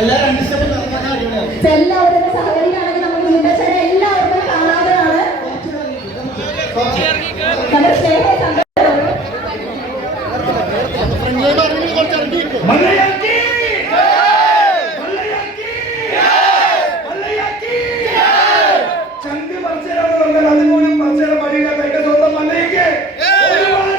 എല്ലാവരും സഹകരിക്കുകയാണെങ്കിൽ നമുക്ക് മുന്നേറ്റം എല്ലാവർക്കും കാണാവുന്നതാണ്. നമ്മുടെ സ്നേഹം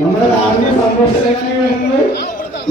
നമ്മുടെ നാടിന്റെ സന്തോഷം എങ്ങനെയാണ്?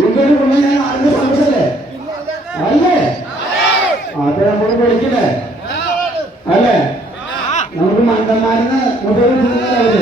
ഇതൊരു ഗുണം ഞാൻ നാടിന്റെ സന്തോഷല്ലേ അല്ലേ? അത് നമ്മൾ പഠിക്കില്ലേ അല്ലേ? നമുക്ക് മണ്ടന്മാരെന്ന് ഉപയോഗിക്കുന്നില്ലേ?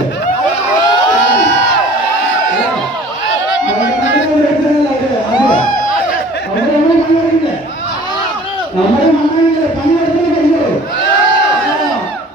നമ്മുടെ മണ്ണില്ലേ പണി എടുക്കുന്ന കഴിയോ?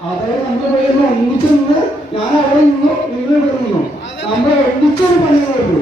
അതേ നമ്മൾ പോയിരുന്നു ഒന്നിച്ചു നിന്ന് ഞാൻ അവിടെ നിന്നു നിങ്ങൾ ഇവിടെ നിന്നു നമ്മൾ ഒന്നിച്ചൊരു പണിയുള്ളൂ.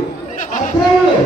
അത്രേ ഉള്ളൂ.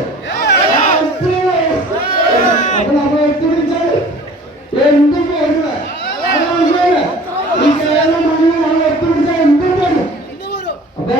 അപ്പൊ നമ്മൾ ഒത്തുപിടിച്ചാൽ എന്തും പോരുക ഈ കേരളം മണ്ണിൽ നമ്മൾ ഒത്തുപിടിച്ചാൽ എന്തും പോരും. അപ്പൊ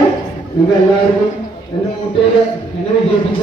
നിങ്ങൾ എല്ലാവർക്കും എന്റെ മുട്ടയില് എന്നെ വിജയിപ്പിച്ച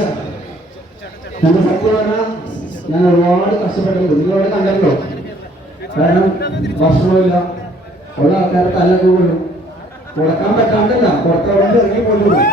എന്റെ സത്യം പറഞ്ഞാൽ ഞാൻ ഒരുപാട് കഷ്ടപ്പെട്ടിട്ടുണ്ട്. നിങ്ങളവിടെ കണ്ടല്ലോ. കാരണം ഭക്ഷണമില്ല, ഉള്ള ആൾക്കാരെ തല്ലൊക്കെ കൊള്ളും, കൊടുക്കാൻ പറ്റാണ്ടല്ല പുറത്തോട്ട് ഇറങ്ങി കൊണ്ടുപോകും.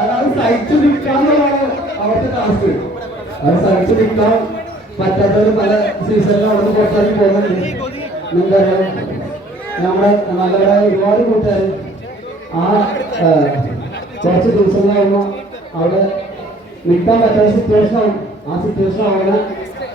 അതാണ് സഹിച്ചു നിൽക്കാന്നുള്ളതാണ് അവിടുത്തെ ടാസ്ക്. അത് സഹിച്ചു നിൽക്കാൻ പറ്റാത്തവർ പല സീസണിലും അവിടെ പുറത്തിറങ്ങി പോകുന്നുണ്ട്. നിങ്ങൾക്കറിയാം നമ്മുടെ നല്ലവരായ ഒരുപാട് കൂട്ടുകാർ ആ കുറച്ച് ദിവസങ്ങളാകുമ്പോൾ അവിടെ നിൽക്കാൻ പറ്റാത്ത സിറ്റുവേഷൻ ആവും. ആ സിറ്റുവേഷൻ ആവുന്ന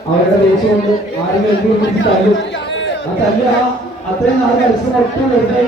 അവരുടെ ദേഷ്യം കൊണ്ട് ആരെങ്കിലും എന്ത് പിടിച്ച് തല്ലും. ആ തല്ല് അത്രയും നാളെ പരിശ്രമം ഒട്ടും വെറുതെ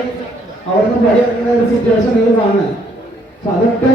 അവിടുന്ന് പടി ഇറങ്ങുന്ന ഒരു സിറ്റുവേഷൻ നിങ്ങൾ കാണുന്നത്. അപ്പൊ അതൊക്കെ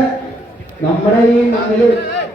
നമ്മുടെ ഈ മണ്ണില്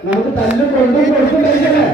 നമുക്ക് തല്ലും കൊണ്ടും കൊടുക്കും കഴിക്കല്ലേ?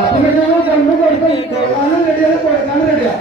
അപ്പൊ ഞങ്ങൾ കൊണ്ടും കൊടുക്കും കൊടുക്കാനും റെഡിയാണ്, കൊടുക്കാനും റെഡിയാ.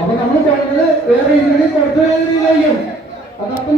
അപ്പൊ നമ്മൾ കൊടുത്തത് വേറെ രീതിയിൽ കൊടുത്ത രീതിയിലായിരിക്കും. അതപ്പം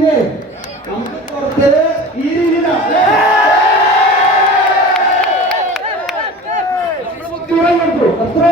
നമുക്ക് കൊടുത്തത് ഈ രീതിയിലാണ്. അത്രേ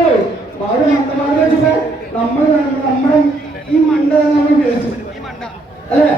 ഒരു മണ്ടമാരെ വെച്ചിട്ട് നമ്മുടെ ഈ മണ്ട നമ്മൾ വിളിച്ചു അല്ലേ?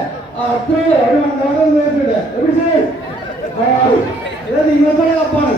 അത്രേ ഒരു മണ്ടമാരെ ഉപയോഗിച്ചിട്ട് നിങ്ങൾക്കുള്ള കപ്പാണ്,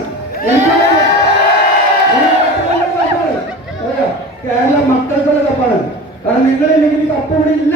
കേരള മക്കൾക്കുള്ള കപ്പാണ്. കാരണം നിങ്ങളില്ലെങ്കിൽ കപ്പ് ഇവിടെ ഇല്ല.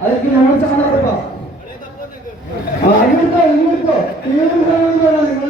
അതെനിക്ക് നോട്ട്സാണ് ഉറപ്പാ. നിങ്ങൾക്കോ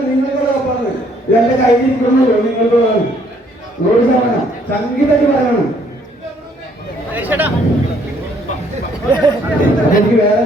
നിങ്ങൾക്കുള്ള കപ്പാണ്. എന്റെ കയ്യിലിരിക്കുന്നുള്ളൂ നിങ്ങൾക്ക് 100% സംഗീതത്തിൽ പറയണം. എനിക്ക് വേറെ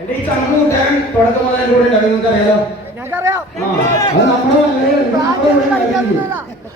എന്റെ ഈ ചങ്ങ കൂട്ടാൻ തുടക്കം മുതൽ കൂടെ നിങ്ങൾക്ക് അറിയാലോ. അത്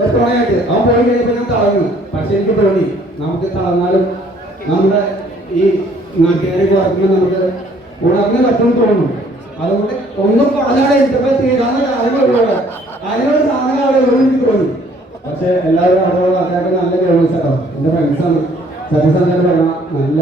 നമ്മളായിട്ട് അവൻ പോയി കഴിഞ്ഞപ്പോ ഞാൻ തളർന്നു. പക്ഷെ എനിക്ക് തോന്നി നമുക്ക് തളർന്നാലും നമ്മുടെ ഈ നാട്ടുകാരെ കുറയ്ക്കുമ്പോൾ നമുക്ക് ഉണർന്ന് പറ്റുമെന്ന് തോന്നുന്നു. അതുകൊണ്ട് ഒന്നും പറഞ്ഞാലേ ഇതിപ്പോ തീരാന്ന് അറിവുള്ളൂ. അതിനൊരു സാധനം അവിടെ എനിക്ക് തോന്നി. പക്ഷെ എല്ലാവരും അതോടെ അദ്ദേഹം നല്ല ഗെയിംസ് കേട്ടോ. എന്റെ ഫ്രണ്ട്സാണ്. സത്യസന്ധത പറയണം, നല്ല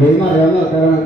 ഗെയിം അറിയാവുന്ന ആൾക്കാരാണ്.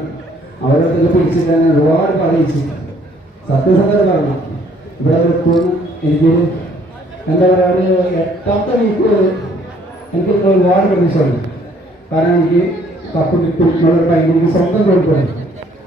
അവരടുത്ത് പിടിച്ചിട്ട് തന്നെ ഒരുപാട് പറയിച്ചു. സത്യസന്ധത പറയണം. ഇവിടെ എത്തുമെന്ന് എനിക്ക് എന്താ പറയുക, ഒരു 8ാമത്തെ വീക്ക് എനിക്ക് ഒരുപാട് പ്രതീക്ഷയുണ്ട്. കാരണം എനിക്ക് കപ്പ് കിട്ടും എന്നുള്ളൊരു ഭയങ്കര എനിക്ക് സ്വന്തം കൊടുക്കണം.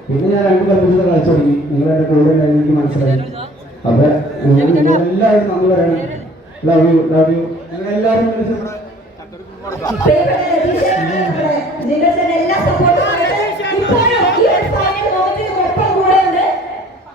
പിന്നെ ഞാൻ 2 കപ്പിൽ കളിച്ചു തുടങ്ങി. നിങ്ങളുടെ കൂടെ എനിക്ക് മനസ്സിലായി. അപ്പൊ എല്ലാവരും നമ്മൾ പറയണം ലവ് യു ലവ് യു. ഞങ്ങൾ എല്ലാവരും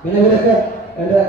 പിന്നെ ഇവരൊക്കെ എൻ്റെ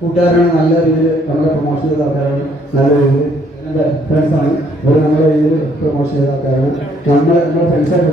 കൂട്ടുകാരാണ്. നല്ല രീതിയിൽ നമ്മളെ പ്രൊമോഷൻ ചെയ്ത ആൾക്കാരാണ്. നല്ല രീതിയിൽ എൻ്റെ ഫ്രണ്ട്സാണ്. ഇവർ നമ്മുടെ രീതിയിൽ പ്രൊമോഷൻ ചെയ്ത ആൾക്കാരാണ്. നമ്മുടെ ഫ്രണ്ട്സായിട്ട്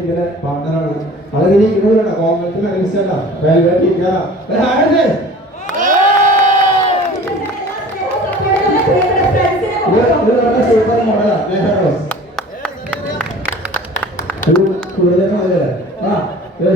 ഇങ്ങനെ പാർട്ണറാണ്. അതിന് ഇവരുടെ കോൺഗ്രസിന് അനുസരിച്ചല്ല സൂപ്പർ മോഡലാണ്. സൂര്യചേട്ടനല്ലേ?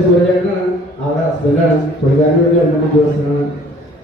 സൂര്യചേട്ടനാണ് അവരുടെ ഹസ്ബൻഡാണ്. പുള്ളിക്കാരന് വേണ്ടി 2 ദിവസമാണ്.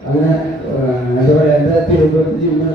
അങ്ങനെ എന്താ പറയുക, എൻ്റെ തിരുവനന്തപുരത്ത് ജിമ്മ്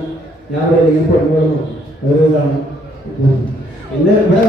ഞാൻ ഇങ്ങനെ കൊണ്ടുപോകുന്നു. ഒരു ഇതാണ്. പിന്നെ ഇവിടെ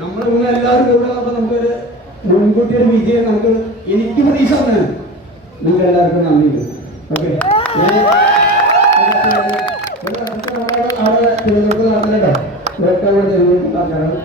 നമ്മളിവിടെ എല്ലാവരും കൂടെ നമുക്കൊരു മുൻകൂട്ടി ഒരു വിജയം നമുക്ക് എനിക്ക് പ്രതീക്ഷ തന്നെയാണ്. നിങ്ങൾക്ക് എല്ലാവർക്കും നന്ദിയുണ്ട്. ഓക്കെ, അവിടെ തിരുവനന്തപുരത്ത് നടന്നിട്ടോ ഇതൊക്കെ അവിടെ തിരുവനന്തപുരത്ത് ആൾക്കാരാണ്.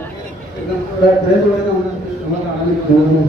നമ്മളെ കാണാൻ പോകുന്നു.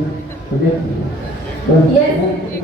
ഓക്കെ,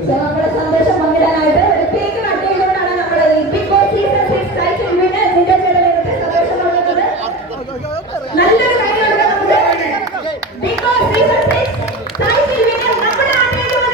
സന്തോഷം പങ്കിടാനായിട്ട് ഒരു കേക്ക് കട്ട് ചെയ്തുകൊണ്ടാണ് നമ്മൾ big boss season 6 title winner നിന്റെ ചേട്ടനെ സന്തോഷം പങ്കിടുന്നത്. നല്ലൊരു കൈ കൊടുക്കാം നമുക്ക്. Big boss season 6 title winner നമ്മുടെ ആദ്യമായിട്ട്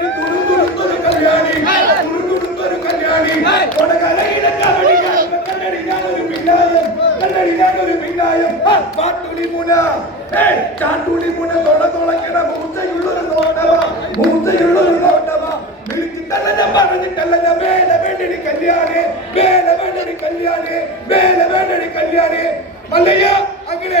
അങ്ങനെ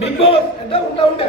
ബിഗ് ബോസ് എന്താ ഉണ്ടാവുണ്ട്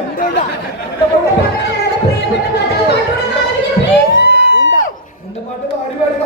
പാട്ട് പാടി പാടി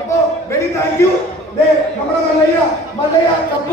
അപ്പൊ വെരി താങ്ക് യു. നമ്മുടെ മല്ലയ്യ കപ്പ്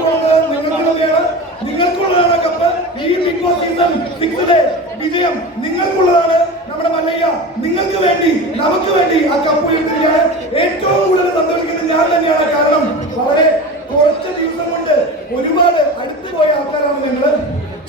നിങ്ങൾക്കുള്ളതാണ്. നിങ്ങൾക്കുള്ളതാണ് കപ്പ്. ഈ ബിഗ് ബോസ് സീസൺ 6 വിജയം നിങ്ങൾക്കുള്ളതാണ്. നമ്മുടെ മല്ലയ്യ നിങ്ങൾക്ക് വേണ്ടി നമുക്ക് വേണ്ടി ആ കപ്പ് ഉയർത്തുകയാണ്. ഏറ്റവും കൂടുതൽ സന്തോഷിക്കുന്നത് ഞാൻ തന്നെയാണ്. കാരണം വളരെ കുറച്ച് ദിവസം കൊണ്ട് ഒരുപാട് അടുത്തു പോയ ആൾക്കാരാണ് ഞങ്ങള്.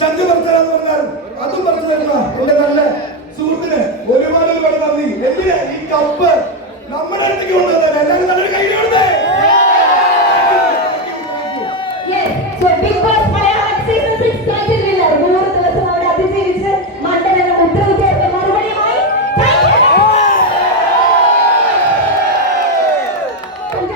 ചന്ദ് പറിച്ചതെന്ന് പറഞ്ഞാൽ അതും പറിച്ചു തരുന്ന എന്റെ നല്ല സുഹൃത്തിന് ഒരുപാട് നന്ദി. എന്തിന് ഈ കപ്പ് നമ്മുടെ അടുത്തേക്ക് കൊണ്ടുവന്നത് എല്ലാവരും നല്ലൊരു കൈ കൊടുത്തേ.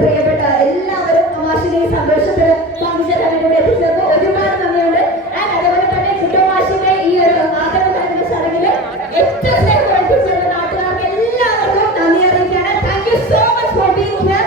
പ്രിയപ്പെട്ട എല്ലാവരും തമാശയുടെ സന്തോഷത്തിൽ പങ്കുചേരാൻ വേണ്ടി എത്തിച്ചേർന്ന് ഒരുപാട് നന്ദിയുണ്ട്. അതേപോലെ തന്നെ ചുറ്റുമാശിന്റെ ഈ ഒരു ആദരവ് ചടങ്ങില് ഏറ്റവും സ്നേഹം എത്തിച്ചേർന്ന നാട്ടുകാർക്ക് എല്ലാവർക്കും നന്ദി അറിയിക്കുകയാണ്. Thank you so much for being here.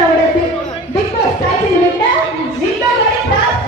നമ്മുടെ ബിഗ് ബോസ് ടൈറ്റിൽ വിന്നർ ജില്ലോ വരദാസ്.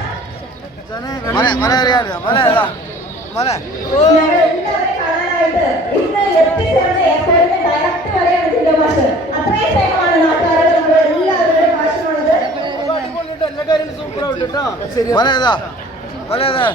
എല്ലാവരെയും കാണാനായിട്ട് ഇന്ന് എത്തിച്ചേർന്ന ഏർപ്പെടുന്ന മോനേതാ മോനേതാ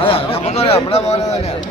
അതാ നമുക്കറിയാം നമ്മുടെ മോനെ തന്നെയാണ്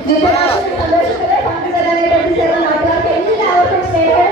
സന്തോഷത്തിലെ പങ്കുചേരാനായിട്ട് എത്തിച്ചേർന്ന നാട്ടുകാർക്ക് എല്ലാവർക്കും സ്നേഹവും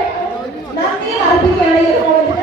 നന്ദിയും അർപ്പിക്കുകയാണ് ഈ മോഹത്തിൽ.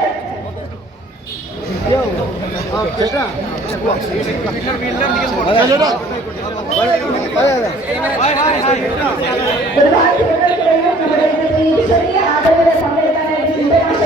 ഒരുപാട് ജനങ്ങൾക്കിടയിൽ നമ്മുടെ ഇന്നത്തെ ഈ ചെറിയ ആദരവിൽ പങ്കെടുക്കാനായിട്ട്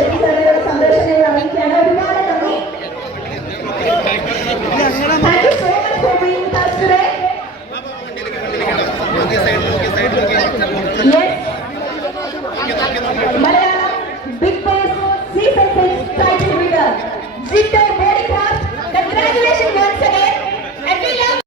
എത്തിച്ചേർന്നവരുടെ സന്തോഷങ്ങൾ അറിയിക്കുകയാണ്. ഒരുപാട് നന്ദി. Thank you so much for being with us today. Yes. Malayalam Big Boss Season 6 title winner, Zinto Bodycraft. Congratulations once again. And we love.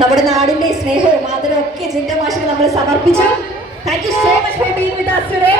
നമ്മുടെ നാടിന്റെ സ്നേഹവും ആദരവും ഒക്കെ ജിൻഡോ മാഷിന് നമ്മൾ സമർപ്പിച്ചു. Thank you so much for being with us today.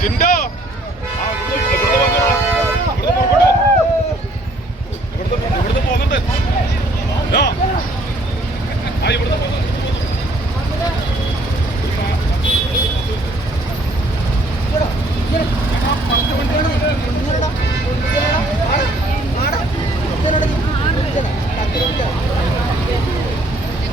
Jinto ഇവിടുന്ന് പോകുന്നുണ്ട്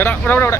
എടാ ഇവിടെ ഇവിടെ ഇവിടെ